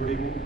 Good evening.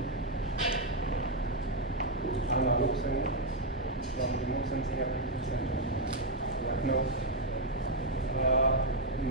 I'm Alok Singh from Remote Sensing Application Center, Lucknow.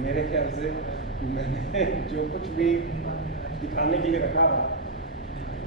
मेरे ख्याल से मैंने जो कुछ भी दिखाने के लिए रखा था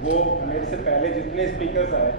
वो मेरे से पहले जितने स्पीकर्स आए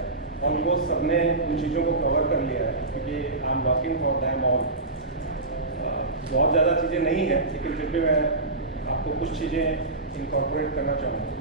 ऑलमोस्ट सबने उन चीज़ों को कवर कर लिया है, क्योंकि I am working for them all. बहुत ज़्यादा चीज़ें नहीं हैं, लेकिन फिर भी मैं आपको कुछ चीज़ें इनकॉर्पोरेट करना चाहूँगा।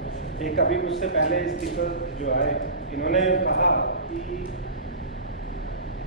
एक अभी मुझसे पहले स्पीकर जो आए, इन्होंने कहा कि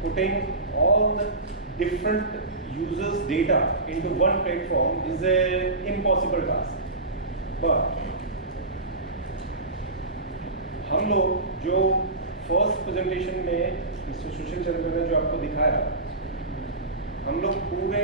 putting all the different users data into one platform is a impossible task. But हम लोग जो फर्स्ट प्रेजेंटेशन में मिस्टर सुशील चंद्र ने जो आपको दिखाया, हम लोग पूरे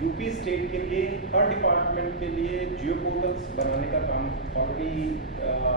यूपी स्टेट के लिए हर डिपार्टमेंट के लिए जियो पोर्टल्स बनाने का काम ऑलरेडी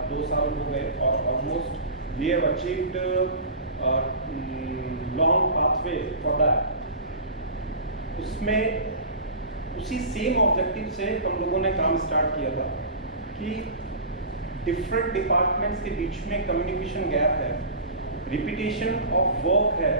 2 साल हो गए और almost we have achieved long pathway for that. उसमें उसी सेम ऑब्जेक्टिव से हम लोगों ने काम स्टार्ट किया था कि डिफरेंट डिपार्टमेंट्स के बीच में कम्युनिकेशन गैप है, रिपीटेशन ऑफ वर्क है,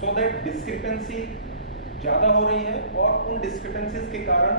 सो दैट डिस्क्रिपेंसी ज़्यादा हो रही है। और उन डिस्क्रिपेंसीज के कारण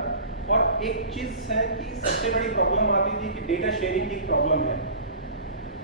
और एक चीज़ है कि सबसे बड़ी प्रॉब्लम आती थी कि डेटा शेयरिंग की प्रॉब्लम है।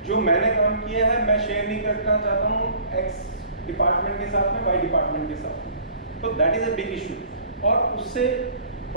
जो मैंने काम किया है मैं शेयर नहीं करना चाहता हूँ एक्स डिपार्टमेंट के साथ में, वाई डिपार्टमेंट के साथ में, तो that is a big issue. और उससे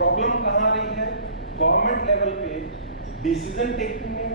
प्रॉब्लम कहाँ आ रही है, गवर्नमेंट लेवल पे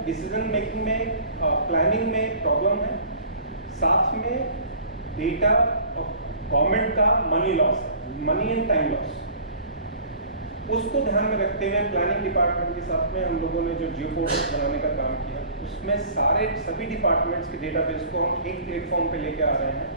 डिसीजन मेकिंग में, प्लानिंग में प्रॉब्लम है, साथ में डेटा और गवर्नमेंट का money loss, money and time loss. उसको ध्यान में रखते हुए प्लानिंग डिपार्टमेंट के साथ में हम लोगों ने जो जियो पोर्टल बनाने का काम किया, उसमें सभी डिपार्टमेंट्स के डेटाबेस को हम एक प्लेटफॉर्म पे लेके आ रहे हैं।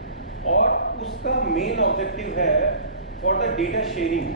और उसका मेन ऑब्जेक्टिव है फॉर द डेटा शेयरिंग।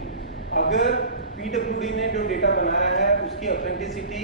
अगर पीडब्ल्यूडी ने जो डेटा बनाया है उसकी ऑथेंटिसिटी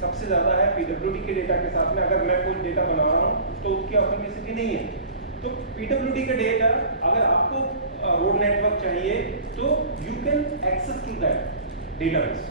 सबसे ज़्यादा है पीडब्ल्यूडी के डेटा के साथ में, अगर मैं कोई डेटा बना रहा हूँ तो उसकी ऑथेंटिसिटी नहीं है। तो पीडब्ल्यूडी का डेटा अगर आपको रोड नेटवर्क चाहिए तो you can access to that database,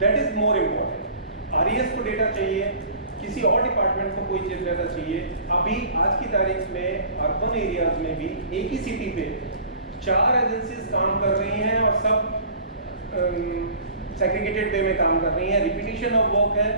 that is more important. RES को डेटा चाहिए, किसी और डिपार्टमेंट को कोई चीज डेटा चाहिए। अभी आज की तारीख में अर्बन एरियाज में भी एक ही सिटी पे 4 एजेंसीज काम कर रही हैं और सब सेग्रीगेटेड वे में काम कर रही हैं। रिपीटिशन ऑफ वर्क है,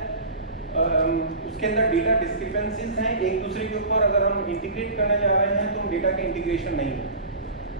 उसके अंदर डेटा डिस्क्रिपेंसीज हैं एक दूसरे के ऊपर। अगर हम इंटीग्रेट करने जा रहे हैं तो डेटा के इंटीग्रेशन नहीं है,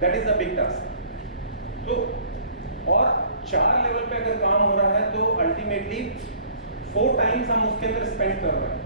that is the big task. तो और 4 लेवल पे अगर काम हो रहा है तो अल्टीमेटली 4 टाइम्स हम उसके अंदर स्पेंड कर रहे हैं।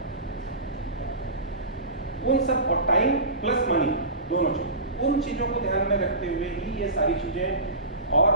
उन सब, और टाइम प्लस मनी दोनों चीज, उन चीजों को ध्यान में रखते हुए ही ये सारी चीजें। और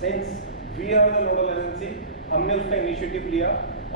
since we are the nodal agency, हमने उसका इनिशिएटिव लिया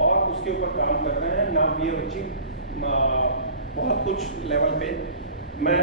और उसके ऊपर काम कर रहे हैं। नाउ वी हैव अचीव बहुत कुछ लेवल पे। मैं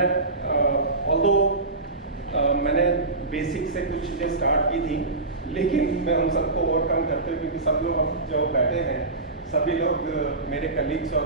ऑल्दो मैंने बेसिक से कुछ चीज़ें स्टार्ट की थी, लेकिन मैं उन सबको ओवरकम करते हुए, क्योंकि सब लोग अब जो बैठे हैं सभी लोग मेरे कलीग्स और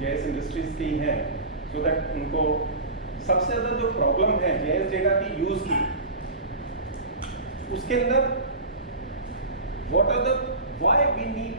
जेएस इंडस्ट्रीज के ही हैं, सो दैट उनको सबसे ज़्यादा जो प्रॉब्लम है जेएस डेटा की यूज़ की, उसके अंदर what are the why we need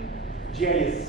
GIS.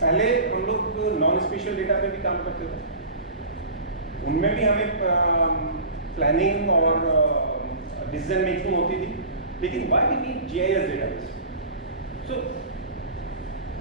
पहले हम लोग नॉन स्पेशल डेटा पे भी काम करते थे, उनमें भी हमें प्लानिंग और डिसीजन मेकिंग होती थी, लेकिन why we need GIS database. So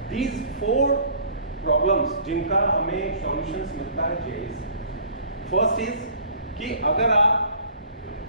these 4 problems जिनका हमें सॉल्यूशंस मिलता है जीआईएस। फर्स्ट इज कि अगर आप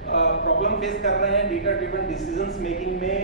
प्रॉब्लम फेस कर रहे हैं डेटा ड्रिवन डिसीजंस मेकिंग में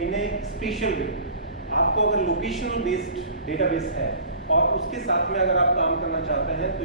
इन ए स्पेशल वे, आपको अगर लोकेशनल बेस्ड डेटाबेस है और उसके साथ में अगर आप काम करना चाहते हैं तो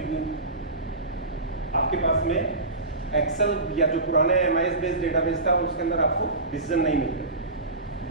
आपके पास में एक्सेल या जो पुराने एमआईएस बेस्ड डेटाबेस था उसके अंदर आपको डिसीजन नहीं मिलते।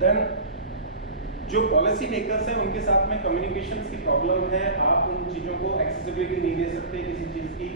देन जो पॉलिसी मेकर्स हैं उनके साथ में कम्युनिकेशन की प्रॉब्लम है, आप उन चीज़ों को एक्सेसिबिलिटी नहीं दे सकते किसी चीज़ की,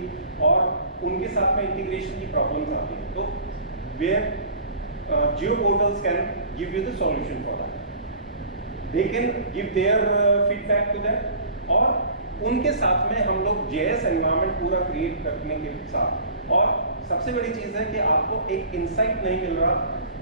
और उनके साथ में इंटीग्रेशन की प्रॉब्लम्स आती हैं। तो where geo portals can give you the solution for that, they can give their feedback to that. और उनके साथ में हम लोग जेएस एनवायरनमेंट पूरा क्रिएट करने के साथ, और सबसे बड़ी चीज़ है कि आपको एक इंसाइट नहीं मिल रहा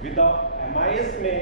विदाउट एमआईएस में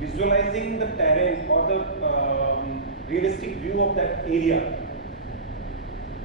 विजुअलाइजिंग द टेरेन और the realistic view of that area,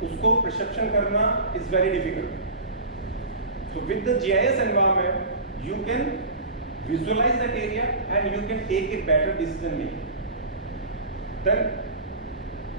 उसको परसेप्शन करना is very difficult. So with the GIS environment, you can visualize that area and you can take a better decision making. Then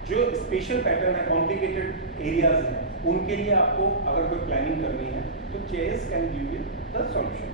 जो special pattern है, complicated areas हैं, उनके लिए आपको अगर कोई प्लानिंग करनी है तो GIS can give you the solution.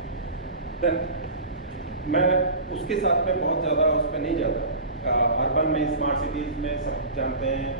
Then मैं उसके साथ में बहुत ज़्यादा उस पर नहीं जाता. अर्बन में, स्मार्ट सिटीज़ में सब जानते हैं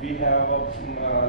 we have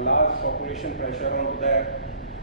large population pressure on that.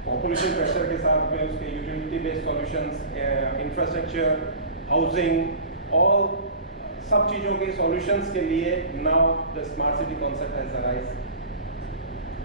Population pressure के साथ में उसके utility based solutions, infrastructure, housing, all सब चीज़ों के सॉल्यूशंस के लिए now the smart city concept has arise.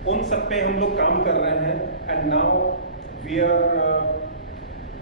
उन सब पे हम लोग काम कर रहे हैं. And now we are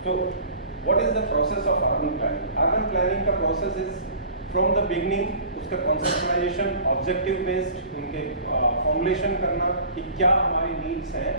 so what is the process of urban planning? Urban planning का process is from the beginning, उसका conceptualization, objective based, उनके formulation करना कि क्या हमारी needs हैं.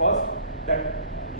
First that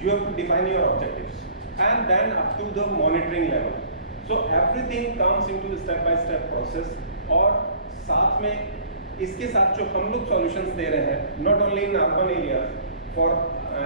you have to define your objectives and then up to the monitoring level. So everything comes into the step by step process. और साथ में इसके साथ जो हम लोग solutions दे रहे हैं, not only in urban areas, for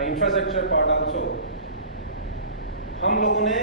infrastructure part also, हम लोगों ने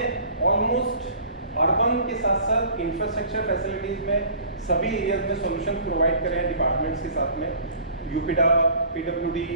ऑलमोस्ट अर्बन के साथ साथ इंफ्रास्ट्रक्चर फैसिलिटीज में सभी एरियाज में सॉल्यूशन प्रोवाइड करे हैं डिपार्टमेंट्स के साथ में. यूपीडा, पीडब्ल्यूडी,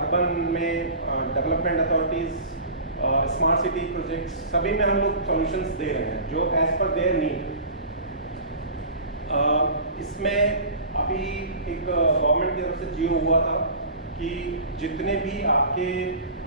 अर्बन में development authorities, smart city projects, सभी में हम लोग सॉल्यूशंस दे रहे हैं जो एज पर देयर नीड. इसमें अभी एक गवर्नमेंट की तरफ से जियो हुआ था कि जितने भी आपके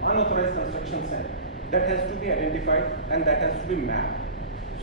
अनऑथराइज्ड कंस्ट्रक्शंस हैं, that has to be identified and that has to be mapped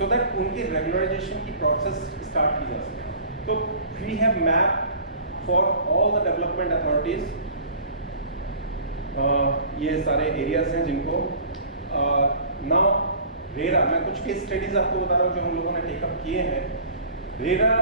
so that उनकी regularization की process start की जा सके. तो we have mapped for all the development authorities ये सारे areas हैं जिनको now रेरा, मैं कुछ केस स्टडीज आपको बता रहा हूँ जो हम लोगों ने टेकअप किए हैं. रेरा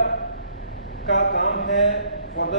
का काम है फॉर द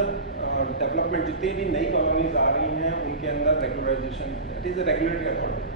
डेवलपमेंट, जितनी भी नई कॉलोनीज आ रही हैं उनके अंदर regularisation, that is the regulatory authority.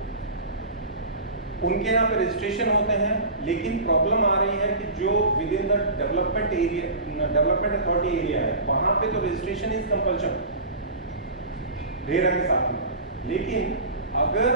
उनके यहाँ पे रजिस्ट्रेशन होते हैं, लेकिन प्रॉब्लम आ रही है कि जो with in the development area, development authority area है, वहाँ पे तो रजिस्ट्रेशन इज कंपल्शन रेरा के साथ में. लेकिन अगर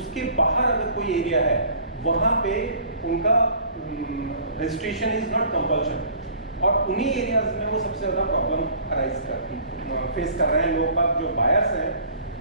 उसके बाहर अगर कोई एरिया है, वहाँ पे उनका रजिस्ट्रेशन इज नॉट कंपल्शन. और उन्हीं एरियाज में वो सबसे ज़्यादा प्रॉब्लम अराइज फेस कर रहे हैं. लोग बाग जो बायर्स हैं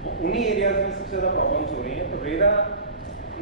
वो उन्हीं एरियाज में सबसे ज़्यादा प्रॉब्लम्स हो रही हैं. तो रेरा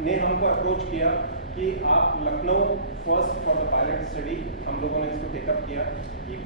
ने हमको अप्रोच किया कि आप Lucknow first for the pilot study हम लोगों ने इसको टेकअप किया कि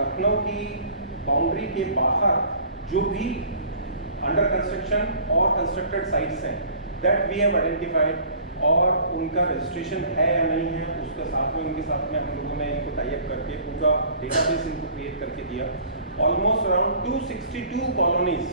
लखनऊ की बाउंड्री के बाहर जो भी अंडर कंस्ट्रक्शन और कंस्ट्रक्टेड साइट्स हैं, दैट वी हैव आइडेंटिफाइड, और उनका रजिस्ट्रेशन है या नहीं है उसके साथ में उनके साथ में हम लोगों ने इनको टाई अप करके पूरा डेटाबेस इनको क्रिएट करके दिया. Almost around 262 colonies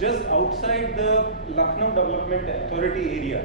just outside the Lucknow Development Authority area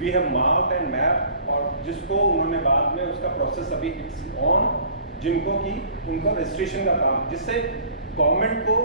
we have marked and mapped, और जिसको उन्होंने बाद में उसका प्रोसेस अभी इट्स ऑन, जिनको की उनका रजिस्ट्रेशन का काम, जिससे गवर्नमेंट को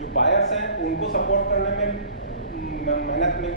जो बायर्स हैं उनको सपोर्ट करने में मेहनत में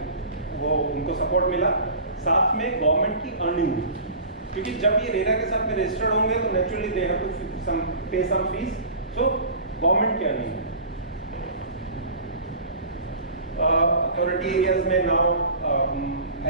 वो उनको सपोर्ट मिला, साथ में गवर्नमेंट की अर्निंग हुई. क्योंकि जब ये रेरा के साथ में रजिस्टर्ड होंगे तो नेचुरली दे हैव टू पे सम फीस, सो गवर्नमेंट की अर्निंग. अथॉरिटी एरियाज में नाउ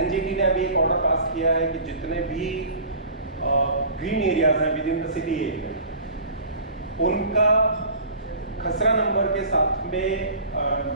एनजीटी ने अभी एक ऑर्डर पास किया है कि जितने भी ग्रीन एरियाज हैं with in the city area, उनका खसरा नंबर के साथ में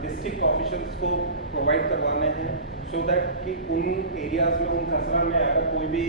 डिस्ट्रिक्ट ऑफिशियल्स को प्रोवाइड करवाने हैं, सो दैट कि उन एरियाज में, उन खसरा में अगर कोई भी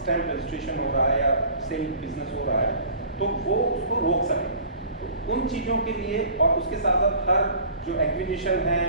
स्टैम्प रजिस्ट्रेशन हो रहा है या सेल बिजनेस हो रहा है तो वो उसको रोक सके. तो उन चीज़ों के लिए, और उसके साथ साथ हर जो एक्विजिशन है,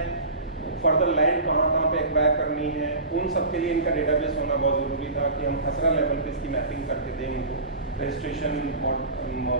फर्दर लैंड कहाँ पे एक्वायर करनी है, उन सब के लिए इनका डेटाबेस होना बहुत ज़रूरी था कि हम खसरा लेवल पे इसकी मैपिंग करके दें उनको, रजिस्ट्रेशन और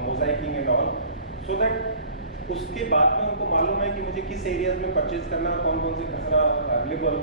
मोजाइकिंग एंड ऑल, सो दैट उसके बाद में उनको मालूम है कि मुझे किस एरियाज में परचेज करना, कौन कौन से खसरा अवेलेबल,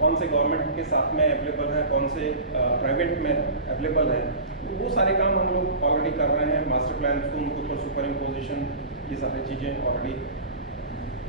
कौन से गवर्नमेंट के साथ में अवेलेबल है, कौन से प्राइवेट में अवेलेबल है. तो वो सारे काम हम लोग ऑलरेडी कर रहे हैं. मास्टर प्लान को उनके ऊपर सुपर इम्पोजिशन, ये सारी चीज़ें ऑलरेडी.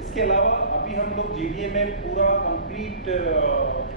इसके अलावा अभी हम लोग जीडीए में पूरा कंप्लीट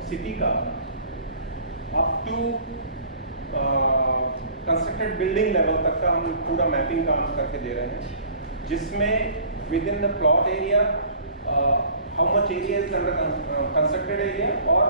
सिटी का up to constructed building level तक का हम पूरा मैपिंग काम करके दे रहे हैं, जिसमें with in the plot area how much area is under constructed area और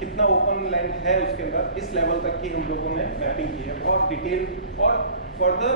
कितना ओपन लैंड है उसके अंदर, इस लेवल तक की हम लोगों ने मैपिंग की है बहुत डिटेल। और फर्दर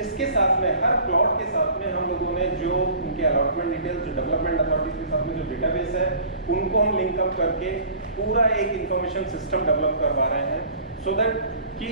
इसके साथ में हर प्लॉट के साथ में हम लोगों ने जो उनके अलॉटमेंट डिटेल्स, जो डेवलपमेंट अथॉरिटीज के साथ में जो डेटाबेस है उनको हम लिंकअप करके पूरा एक इंफॉर्मेशन सिस्टम डेवलप करवा रहे हैं, सो दैट कि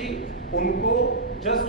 उनको just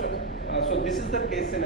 so this is the case in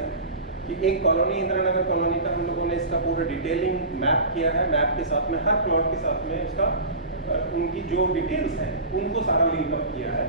कि एक कॉलोनी इंदिरा नगर कॉलोनी का हम लोगों ने इसका पूरा डिटेलिंग मैप किया है, मैप के साथ में हर प्लॉट के साथ में इसका उनकी जो डिटेल्स हैं उनको सारा लिंकअप किया है,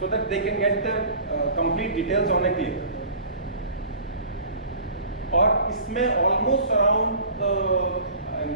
so that they can get the complete details on A click. और इसमें ऑलमोस्ट अराउंड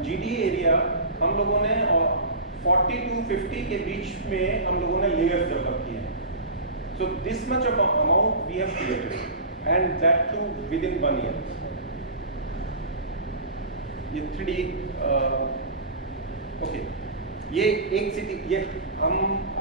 जीडी एरिया हम लोगों ने 40 to 50 के बीच में हम लोगों ने लेयर्स डेवलप किए हैं। So this much of amount we have created and that too within 1 year. ये 3D ओके, ये एक सिटी, ये हम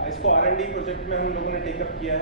इसको R&D प्रोजेक्ट में हम लोगों ने टेकअप किया है।